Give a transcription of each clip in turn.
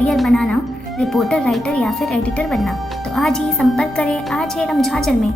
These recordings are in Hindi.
करियर बनाना, रिपोर्टर, राइटर या फिर एडिटर बनना, तो आज ही संपर्क करें आज है रमझाझर में।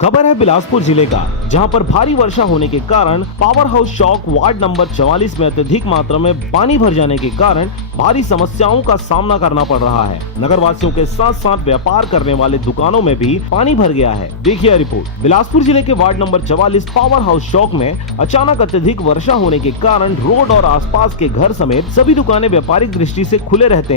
खबर है बिलासपुर जिले का, जहां पर भारी वर्षा होने के कारण पावर हाउस चौक वार्ड नंबर 44 में अत्यधिक मात्रा में पानी भर जाने के कारण भारी समस्याओं का सामना करना पड़ रहा है। नगर वासियों के साथ साथ व्यापार करने वाले दुकानों में भी पानी भर गया है। देखिए रिपोर्ट। बिलासपुर जिले के वार्ड नंबर 44 पावर हाउस चौक में अचानक अत्यधिक वर्षा होने के कारण रोड और आसपास के घर समेत सभी दुकानें व्यापारिक दृष्टि से खुले रहते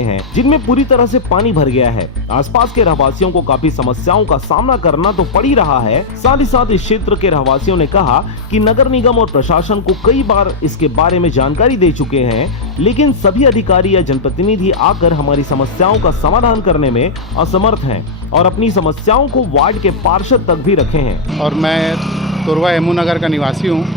हैं, जिनमें पूरी तरह से पानी भर गया है। आसपास के रहवासियों को काफी समस्याओं का सामना करना तो पड़ ही रहा है। साथ ही साथ इस क्षेत्र के रहवासियों ने कहा कि नगर निगम और प्रशासन को कई बार इसके बारे में जानकारी दे चुके हैं, लेकिन सभी अधिकारी या जनप्रतिनिधि आकर हमारी समस्याओं का समाधान करने में असमर्थ हैं और अपनी समस्याओं को वार्ड के पार्षद तक भी रखे हैं। और मैं तुरवा एमू नगर का निवासी हूँ।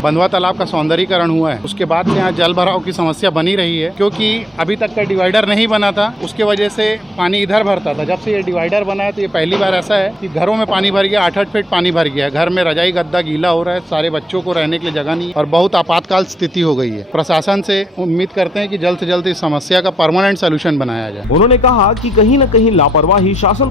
बंधवा तालाब का सौंदर्यीकरण हुआ है, उसके बाद से यहाँ जल भराव की समस्या बनी रही है, क्योंकि अभी तक का डिवाइडर नहीं बना था। उसके वजह से पानी इधर भरता था। जब से ये डिवाइडर बना है तो ये पहली बार ऐसा है कि घरों में पानी भर गया, 8-8 फीट पानी भर गया। घर में रजाई गद्दा गीला हो रहा है, सारे बच्चों को रहने के लिए जगह नहीं और बहुत आपातकाल स्थिति हो गई है। प्रशासन से उम्मीद करते हैं कि जल्द से जल्द इस समस्या का परमानेंट सोल्यूशन बनाया जाए। उन्होंने कहा कि कहीं न कहीं लापरवाही शासन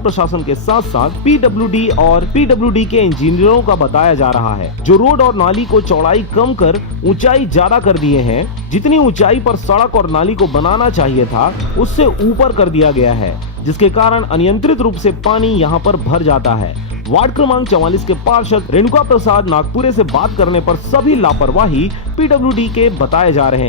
प्रशासन के साथ साथ PWD और PWD के इंजीनियरों का बताया जा रहा है, जो रोड और नाली को चौड़ाई कम कर ऊंचाई ज्यादा कर दिए हैं। जितनी ऊंचाई पर सड़क और नाली को बनाना चाहिए था, उससे ऊपर कर दिया गया है, जिसके कारण अनियंत्रित रूप से पानी यहां पर भर जाता है। वार्ड क्रमांक 44 के पार्षद रेणुका प्रसाद नागपुरे से बात करने पर सभी लापरवाही PWD के बताए जा रहे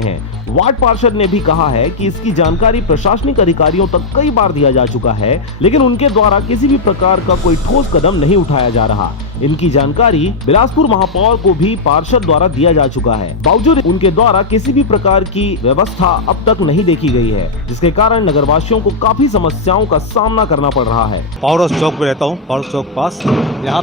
हैं। वार्ड पार्षद ने भी कहा है कि इसकी जानकारी प्रशासनिक अधिकारियों तक कई बार दिया जा चुका है, लेकिन उनके द्वारा किसी भी प्रकार का कोई ठोस कदम नहीं उठाया जा रहा। इनकी जानकारी बिलासपुर महापौर को भी पार्षद द्वारा दिया जा चुका है, बावजूद उनके द्वारा किसी भी प्रकार की व्यवस्था अब तक नहीं देखी गई है, जिसके कारण नगरवासियों को काफी समस्याओं का सामना करना पड़ रहा है। पावर हाउस चौक में रहता हूँ। पावर हाउस चौक पास यहाँ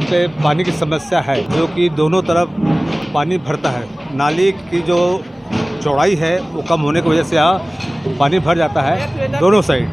पे पानी की समस्या है, जो कि दोनों तरफ पानी भरता है। नाली की जो चौड़ाई है वो कम होने की वजह से यहाँ पानी भर जाता है दोनों साइड।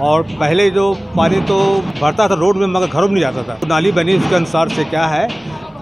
और पहले जो पानी तो भरता था रोड में, मगर घरों में नहीं जाता था। तो नाली बनी, उसके अनुसार से क्या है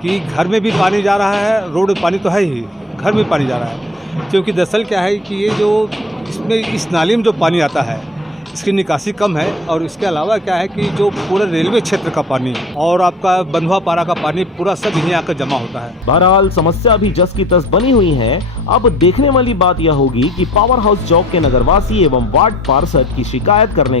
कि घर में भी पानी जा रहा है, रोड में पानी तो है ही, घर में पानी जा रहा है। क्योंकि दरअसल क्या है कि ये जो इसमें इस नाली में जो पानी आता है इसकी निकासी कम है, और इसके अलावा क्या है कि जो पूरा रेलवे क्षेत्र का पानी और आपका बंधवा पारा का पानी पूरा सब यहीं आकर जमा होता है। बहरहाल समस्या भी जस की तस बनी हुई है। अब देखने वाली बात यह होगी कि पावर हाउस चौक के नगरवासी एवं वार्ड पार्षद की शिकायत करने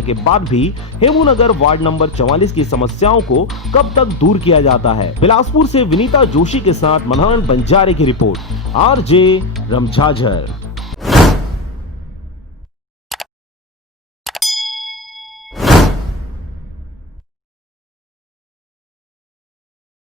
के बाद भी हेमू नगर वार्ड नंबर 44 की समस्याओं को कब तक दूर किया जाता है। बिलासपुर से विनीता जोशी के साथ मनोहर बंजारे की रिपोर्ट, RJ रमझाझर।